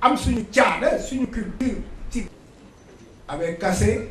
am suñu caada suñu culture ci avec Kassé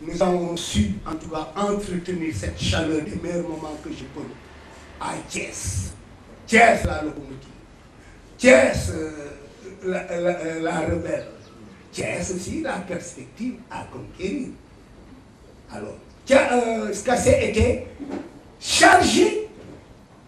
nous avons su en tout cas entretenir cette chaleur des meilleurs moments que je peux à Thiès la locomotive Thiès la rebelle Thiès aussi la perspective à conquérir alors Kassé était chargé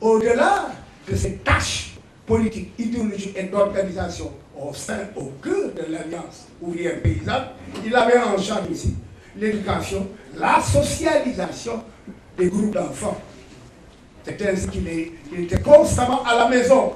au-delà de ses tâches politiques, idéologiques et d'organisation au cœur de l'Alliance ouvrière paysanne. Il avait en charge aussi l'éducation, la socialisation des groupes d'enfants. C'était ainsi qu'il était constamment à la maison.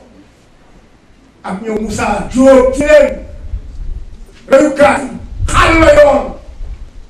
Ak ñoom Moussa Diop ci leen reyukaay xal la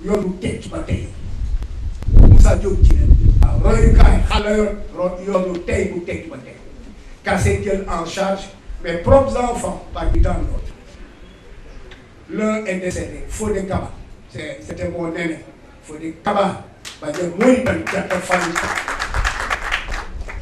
yoonu tekki ba tey Moussa Diop ci leen waaw reyukaay xal la yoonu tey bu tekki ba tey Kassé jël en charge mes propres enfants parmi tant d'autres. L'un est décédé, Fodé Kaba, c'était mon aîné, Fodé Kaba,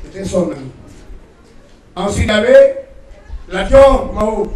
c'était son ami. Ensuite, il y avait la Dior Mao,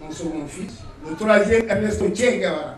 mon second fils, le troisième Ernesto Che Guevara.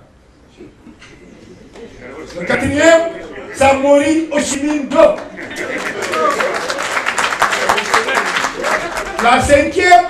Le quatrième, Samori Oshimindo. La cinquième,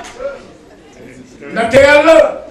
la Théala.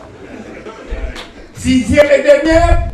Sixième et dernière,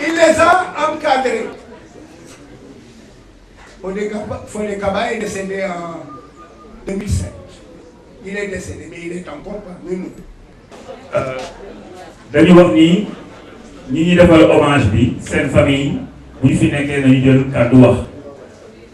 il les a encadrés. Fodé Kaba est décédé en 2007. Il est décédé, mais il est encore parmi nous. dañu wax ni ñi ñuy defal hommage bi seen famille bu ñu fi nekkee nañu jël kàddu wax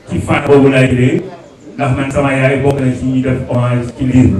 ci fànn boobu laay jëlee ndax man sama yaay bokk na ci ñuy def hommage ci livre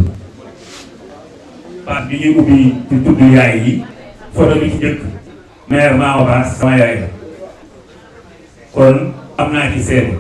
parce que ñuy ubbi ci tudd yaay yi photo bi ci njëkk mère Mama Bass sama yaay la kon am naa ci seede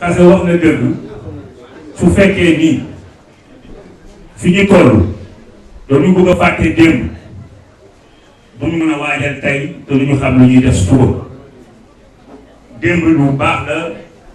Kassé wax na dëgg su fekkee nii fi ñu toll dañu bëgg a fàtte démb duñu mën a waajal tey te duñu xam lu ñuy def suba démb lu baax la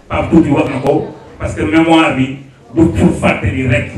Pape Tuuti wax na ko parce que mémoire bi du pour fàttali rek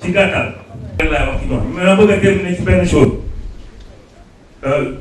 ci gàttal rek laay wax ci doon mais ma bëgg a terminer ci benn chose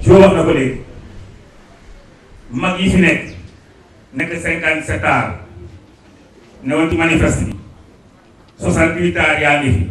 joo wax na ko léegi mag yi fi nekk 57 ans ne woon ci manifeste bi 68 ans yaa ngi fi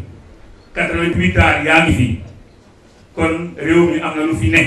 88 ans yaa ngi fi kon réew mi am na lu fi ne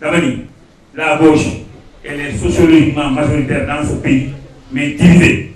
dama ni la gauche elle est sociologiquement majoritaire dans ce pays mais divisée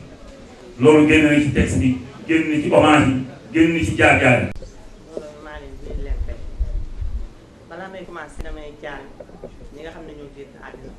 loolu génn na ci texte bi génn na ci hommage yi génn na ci jaar-jaar yi. maa leen di leen fay balaa may commencé damay jaar ñi nga xam ne ñoo génn àddina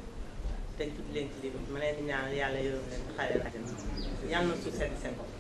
te tudd leen ci livre bi ma leen di ñaan yàlla yërëm leen xale leen àjjana yàlla na suuf sedd seen bopp.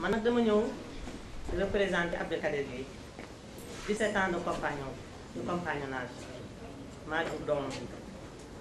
man nag dama ñëw di représenter Abdou Kader Gueye 17 ans de compagnonnage maa jur doomam bi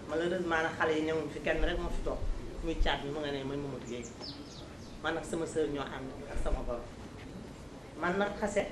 malheureusement nag xale yi newuñ fi kenn rek moo fi toog muy caat bi mu nga ne mooy Mamadou Gueye man nag sama sœur ñoo ànd ak sama borom man nag Xase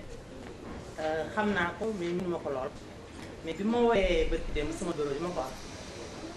xam naa ko mais mënuma ko lool mais bi ma wooyee bërki dem sama doro bi ma ko wax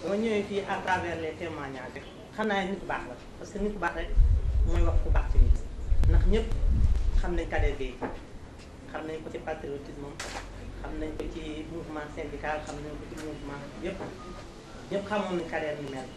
dama ñëwee fii à travers les témoignages xam naa nit ku baax la parce que nit ku baax rek mooy wax ku baax ci nit ndax ñëpp xam nañ Kader Gueye xam nañ ko ci patriotisme xam nañ ko ci mouvement syndical xam nañ ko ci mouvement yëpp ñëpp xamoon nañ Kader ni mel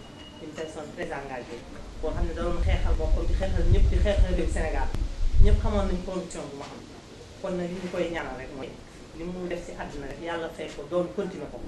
une personne très engagée boo xam ne da doon xeexal boppam di xeexal ñëpp di xeexal réew Sénégal ñëpp xamoon nañ condition bu ma xam kon nag li ñu koy ñaanal rek mooy li mu def si àdduna rek yàlla fay ko doon continuer ko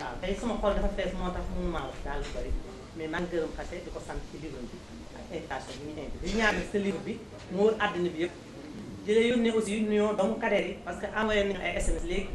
waaw tey sama xol dafa fees moo tax mënu maa wax daal lu bëri mais maa ngi gërëm Xase di ko sant ci livre bi ak invitation bi ñu invité di ñaan sa livre bi mu wër àdduna bi yëpp di la yónnee aussi nuyoo doomu Kader yi parce que envoyé nañu ay SMS léegi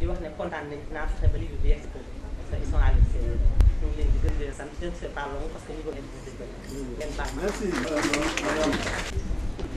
di wax ne kontaan nañ dinaa fexe ba livre bi yegg si parce que ils sont à l'extérieur ñu ngi leen di gën di leen sant je ne sais pas long parce que ñu ko leen di déggal ngeen baax merci madame.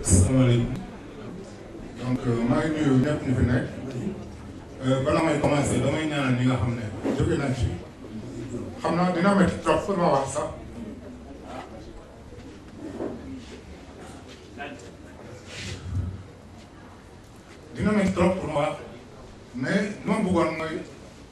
asalaamaaleykum donc maa ngi nuyu ñëpp ñu fi nekk bala may commencé damay ñaanal ñi nga xam ne jóge nañ fi xam naa dina métti trop pour ma wax sax dina métti trop pour ma wax mais li ma bëggoon mooy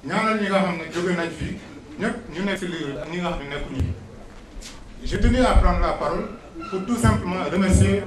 ñaanal ñi nga xam ne jóge nañ fi ñëpp ñu nekk si lii ak ñi nga xam ne nekkuñu fi. Je tenais à prendre la parole pour tout simplement remercier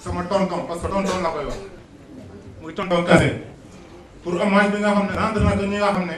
sama tonton parce que tonton la koy wax muy tonton Kassé pour hommage bi nga xam ne rendre na ko ñi nga xam ne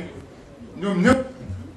ñoom ñëpp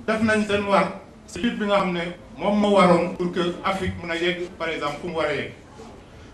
def nañ seen war si lutte bi nga xam ne moom moo waroon pour que Afrique mën a yegg par exemple fu mu war a yegg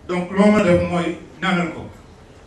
donc loo ma def mooy ñaanal ko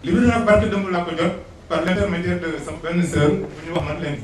li bi nag barke dëmb la ko jot par l'intermédiaire de sama benn sœur bu ñu wax man leen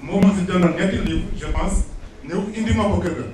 moo ma si jëloon ñetti livre je pense ñëw indi ma ko kër ga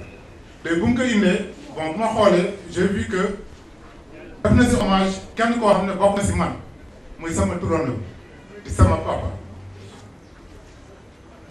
léegi bu mu ko indee bon bu ma xoolee j'ai vu que def na si hommage kenn koo xam ne bokk na si man muy sama turando di sama papa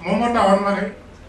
moom moo taxoon ma ne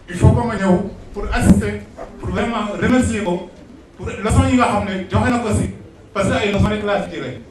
il faut que ma ñëw pour assister pour vraiment remercier ko pour leçon yi nga xam ne joxe na ko si parce que ay leçon rek laa si tiré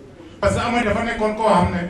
parce que Amady dafa nekkoon koo xam ne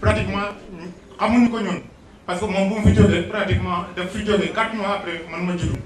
pratiquement xamuñu ko ñun parce que moom bu mu fi jógee pratiquement daf fi jógee 4 mois après man ma juddu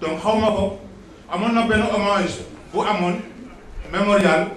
donc xaw ma ko amoon na benn hommage bu amoon mémorial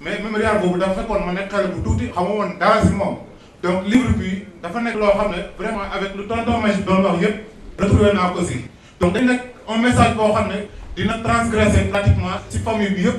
mais mémorial boobu dafa fekkoon ma nekk xale bu tuuti xamu woon dara si moom donc livre bi dafa nekk loo xam ne vraiment avec lu tonton Maïs doon wax yëpp retrouvé naa ko si donc dañ nekk un message boo xam ne dina transgresser pratiquement si famille bi yëpp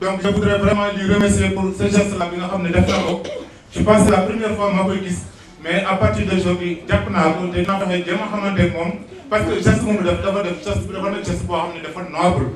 donc je voudrais vraiment lui remercier pour ce geste là bi nga xam ne def na ko je pense c'est la première fois ma koy gis mais à partir d'aujourd'hui jàpp naa ko te dinaa fexe jéem a xamante ak moom parce que geste moom dafa nekk geste boo xam ne dafa noble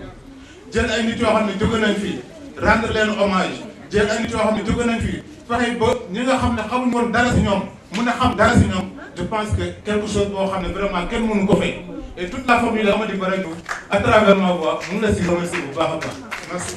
jël ay nit yoo xam ne jóge nañ fi rendre leen hommage jël ay nit yoo xam ne jóge nañ fi fexe ba ñi nga xam ne xamuñu woon dara si ñoom mun a xam dara si ñoom je pense que quelque chose boo xam ne vraiment kenn mënu ko fay et toute la famille la Amady Bara Diouf à travers ma voix mu ngi la si remercier bu baax a baax merci.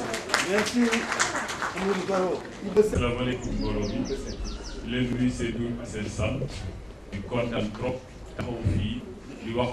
merci Amadou Baro. asalaamaaleykum mbooloo mi leen nuyu seen tur ak seen sant di kontaan trop taxaw fii di wax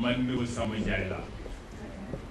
man Ndao Samba Ndiaye laa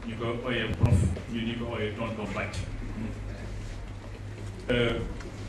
ñu ko ooyee prof ñu ni ko ooyee tonton Bàcc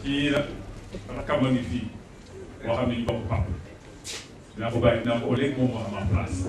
kii nag rakam a ngi fii boo xam ne ñu bokk pap dinaa ko bàyyi dinaa ko léegi moom moo am en place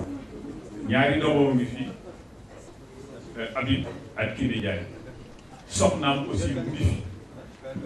ñaari doomam ngi fii Habib ak Kine Ndiaye soxnaam aussi mu ngi fi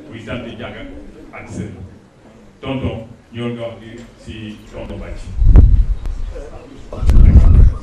muy tante Diaga ak seen tonton ñoo nga wax ni si tonton Bàcc.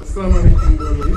asalaamaaleykum mbooloo mi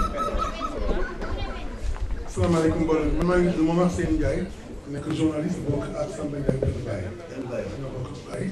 asalaamaaleykum mbooloo mi man maa ngi tudd Momar Sène Ndiaye nekk journaliste bokk ak Samba Ndiaye Kër Baye ñoo bokk Baye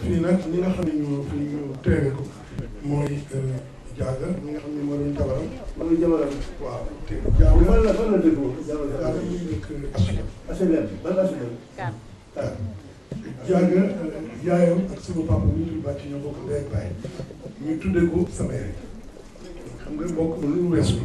fii nag ñi nga xam ne ñoo fi ñu teewe ko mooy Diaga ñi nga xam ne moo doon jabaram mooy jabaram. waaw te Diaga fan la dëgg moom Diaga ñu nekk HLM ban HLM. Diaga yaayam ak sama papa ñu tudd Bàcc ñoo bokk ndey ak baay ñu tuddee ko sama yaay xam nga bokk lu ñu weesu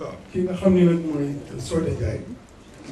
waaw kii nga xam ni nag mooy Sodé Ndiaye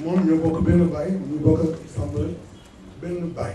moom ñoo bokk benn baay ñu bokk ak Samba benn baay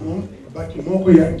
moom Bàcc moo ko yaay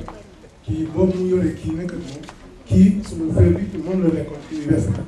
kii boobu mu yore kii nekk ak moom kii suñu frère bi ci moom la nekkoon ci université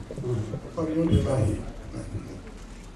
pavillon des Baye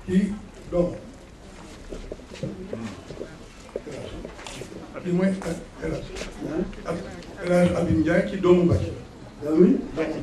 kii donc kii mooy ak El Hadj Abim Ndiaye ci doomu Bacc oui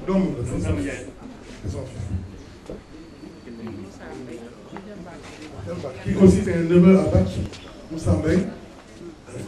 doomu la son kii aussi c'est un neveu à Bacc Moussa Mbaye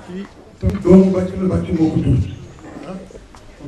kii tamit doomu Bacc la Bacc moo ko jur ah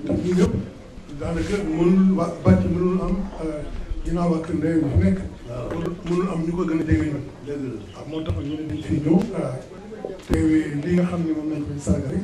kon ñun ñëpp daanaka mënul waa Bacc mënul am ginnaaw waa kër ndey bi nekk mënul am ñu ko gën a jege ñun waaw moo tax ñu ne dañ fi ñëw teewee li nga xam ne moom lañ koy sargale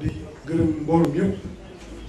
di gërëm mbooloo yëpp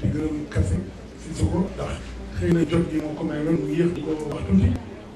di gërëm Kassé Cissokho ndax xëy na jot gi moo ko may loon mu yéex di ko wax tuuti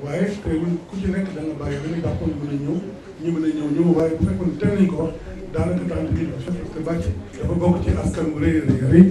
waaye teewul ku ci nekk da nga bàyyi ba nga jàppoon mën a ñëw ñu mën a ñëw waaye bu fekkoon teel nañ ko wax daanaka tànn bi parce que Bacc dafa bokk ci askan bu rëy rëy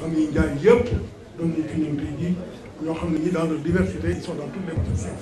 famille Ndiaye yëpp doon nañ fi ñëw tey jii ñoo xam ne ñi dans leur diversité ils sont dans toutes les professions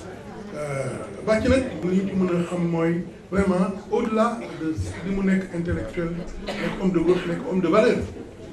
Bacc nag li ñu ci mën a xam mooy vraiment au-delà de li mu nekk intellectuel nekk homme de gauche nekk homme de valeur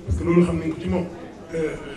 parce que loolu xam nañ ko ci moom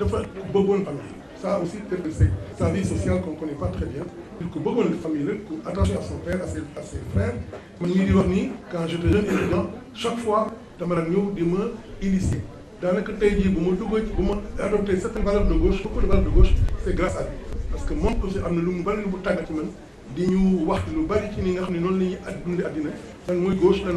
dafa bëggoon famille ça aussi peut-être que c'est sa vie sociale qu'on connaît pas très bien nit ku bëggoon famille la ku attaché à son père à ses frères man ñii di wax nii quand j'étais jeune étudiant chaque fois dama daan ñëw di ma initier daanaka tey jii bu ma duggee bu ma adopté certaines valeurs de gauche beaucoup de valeurs de gauche c'est grâce à lui parce que moom aussi am na lu mu bari lu mu tàggat ci man di ñu wax lu bari ci ni nga xam ne noonu la ñuy dundee àddina lan mooy gauche lan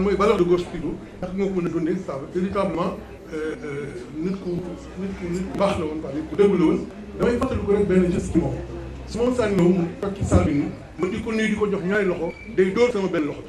mooy valeur de gauche plutôt ndax nga ko mën a dundee ça véritablement nit ku baax la woon quoi nit ku dëgg la woon damay fàttali ko rek benn geste ci moom su ma sànni ñëw mu toog ci salle bi nii ma di ko nuyu di ko jox ñaari loxo day dóor sama benn loxo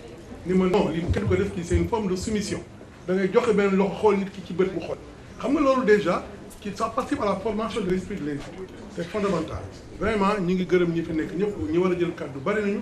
ni ma non lii kenn ko def kii c'est une forme de soumission da ngay joxe benn loxo xool nit ki ci bët bu xool xam nga loolu déjà qui ça participe à la formation de l'esprit de l'individu c'est fondamental vraiment ñi ngi gërëm ñi fi nekk ñëpp ñi war a jël kàddu bari nañu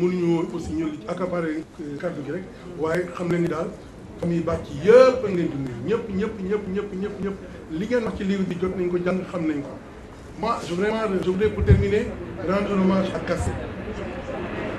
mënuñu aussi ñu accaparer kàddu gi rek waaye xam leen ni daal famille Bacc yëpp a ngi leen di nuyu ñëpp li ngeen wax ci livre bi jot nañ ko jàng xam nañ ko moi je voudrais pour terminer rendre un hommage à Kassé.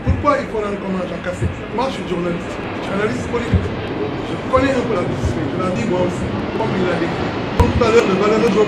Pourquoi il faut rendre hommage à Kassé? Moi je suis journaliste politique, je connais un peu la discipline, je la dis moi aussi, comme il l'a décrit. Comme tout à l'heure, le valeureux Job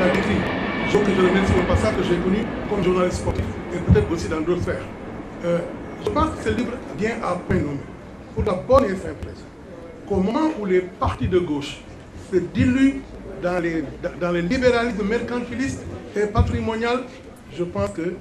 l'a décrit. Je le remercie au passage que j'ai connu comme journaliste sportif et peut-être aussi dans d'autres sphères. Je pense que ce livre vient à point nommé pour la bonne et simple raison qu'au moment où les partis de gauche se diluent dans les libéralismes mercantilistes et patrimonial, je pense que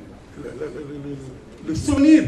le souvenir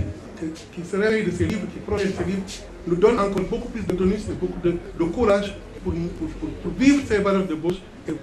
qui se réveille de ces livres, qui projette ces livres, nous donne encore beaucoup plus de tonus et beaucoup de courage pour vivre ces valeurs de gauche et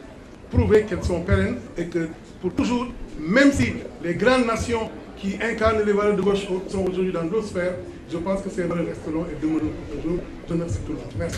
prouver qu'elles sont pérennes et que pour toujours, même si les grandes nations qui incarnent les valeurs de gauche sont aujourd'hui dans d'autres sphères, je pense que ces valeurs resteront et demeureront pour toujours. Je remercie tout le monde. Merci.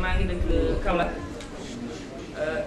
maa ngi dëkk Kaolack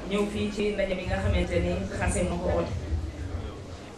ñëw fii ci ndaje bi nga xamante ni Kassé moo ko oote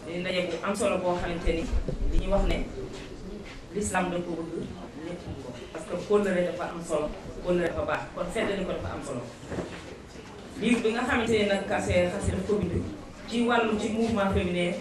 di ndaje bu am solo boo xamante ni li ñu wax ne l'islam da ko bëgg ñëpp ko parce que kóllëre dafa am solo kóllëre dafa baax kon feddali ko dafa am solo livre bi nga xamante ni nag Kassé daf ko bind ci wàllu ci mouvement féminin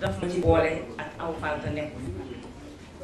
daf ma ci boole ak aw falta nekk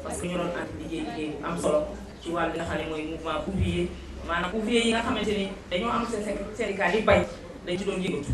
parce que ñu doon ànd liggéey bu am solo ci wàllu nga xam ne mooy mouvement ouvrier maanaam ouvrier yi nga xamante ni dañoo am seen syndicat yi bañ dañ ci doon yëngatu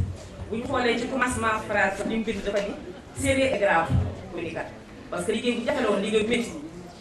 bu ñu xoolee ci commencement phrase li mu bind dafa ni sérieux et grave communicat parce que liggéey bu jafe la woon liggéey bu métti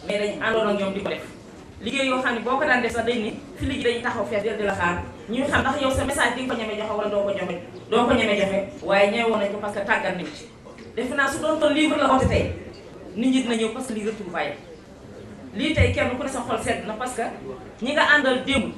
mais dañ àndoon ak ñoom di ko def liggéey yoo xam ne boo ko daan def sax dañ ni fi liggéey dañuy taxaw feet di la xaar ñuy xam ndax yow sa message di nga ko ñeme joxe wala doo ko ñeme joxe waaye ñëw woon nañ ko parce que tàggat nañ ci defe naa su doon toon livre la oote tey nit ñi dina ñëw parce que lii retrouvaille lii tey kenn ku ne sa xol sedd na parce que ñi nga àndal démb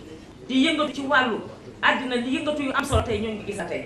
di yëngatu ci wàllu àddina li yëngatu yu am solo tey ñoo ngi gis na tey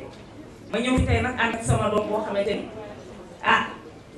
ma ñëw fi tey nag ànd ak sama doom boo xamante ni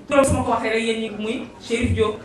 turam su ma ko waxee rek yéen ñi muy Chérif Diop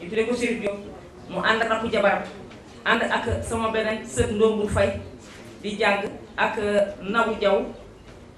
ñu tuddee ko Chérif Diop mu ànd ak rakku jabaram ànd ak sama beneen sët Ndombour Faye di jàng ak Nabou Diaw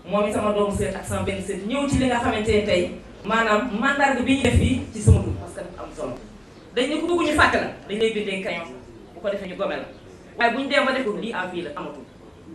moom sama doomu sët ak sama benn sët ñëw ci li nga xamante ne tey maanaam mandarga bi ñu def fii ci sama tur parce que dafa am solo dañ ne ko bëgg ñu fàtte la dañ lay bindee crayon bu ko defee ñu gome la waaye bu ñu dee ba def ko lii à vie la amatul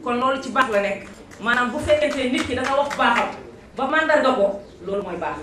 kon loolu ci baax la nekk maanaam bu fekkente nit ki da nga wax baaxam ba mandarga ko loolu mooy baax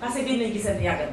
parce que gën nañ gisante yàgg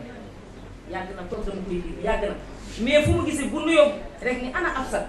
na trop dama koy lii yàgg na mais fu mu gisee bu nuyoo rek ni ana Absa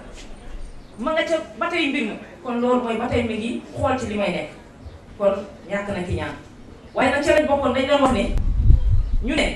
ma nga ca ba tey mbir mi kon loolu mooy ba tey mi ngi xool ci li may nekk kon ñàkk na ci ñaan waaye nag ca lañ bokkoon dañ doon wax ne ñu ne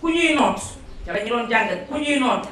ku ñuy noot ca lañu doon jàngat ku ñuy noot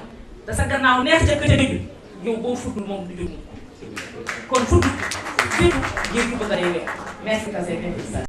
te sa gannaaw neex ca këca dëgg yow boo fuddul moom du jóg kon fudd surtout ngir ñu bëgg a réew merci Kassé merci.